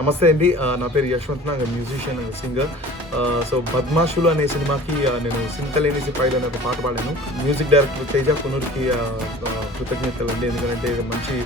నమస్తే అండి. నా పేరు Yashwant Nag, musician and singer. So 'బద్మాషులు' అనే సినిమాకి నేను 'సింతలేని సిపాయిలు' అనే ఒక పాట పాడాను. మ్యూజిక్ డైరెక్టర్ తేజ కునూర్కి కృతజ్ఞతలు అండి, ఎందుకంటే మంచి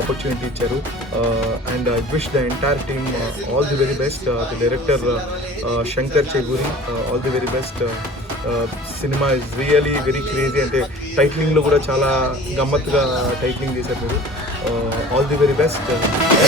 ఆపర్చునిటీ ఇచ్చారు. And I wish the entire team all the very best. The director Shankar చెగూరి, all the very best. Cinema is really very crazy, అంటే టైటిలింగ్లో కూడా చాలా గమ్మత్తుగా టైటిలింగ్ చేశారు మీరు. All the very best.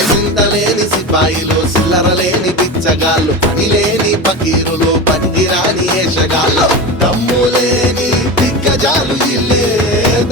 సింతలేని సిపాయిలు, సిల్లరలేని పిచ్చగాళ్ళు, పనిలేని పకీరులు, పనికిరాని ఏషగాళ్ళు, దమ్ములేని దిగ్గజాలు ఇల్లే,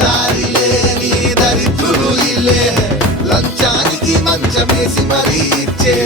దారి లేని దరిద్రులు ఇల్లే, లంచానికి మంచమేసి మరీ ఇచ్చే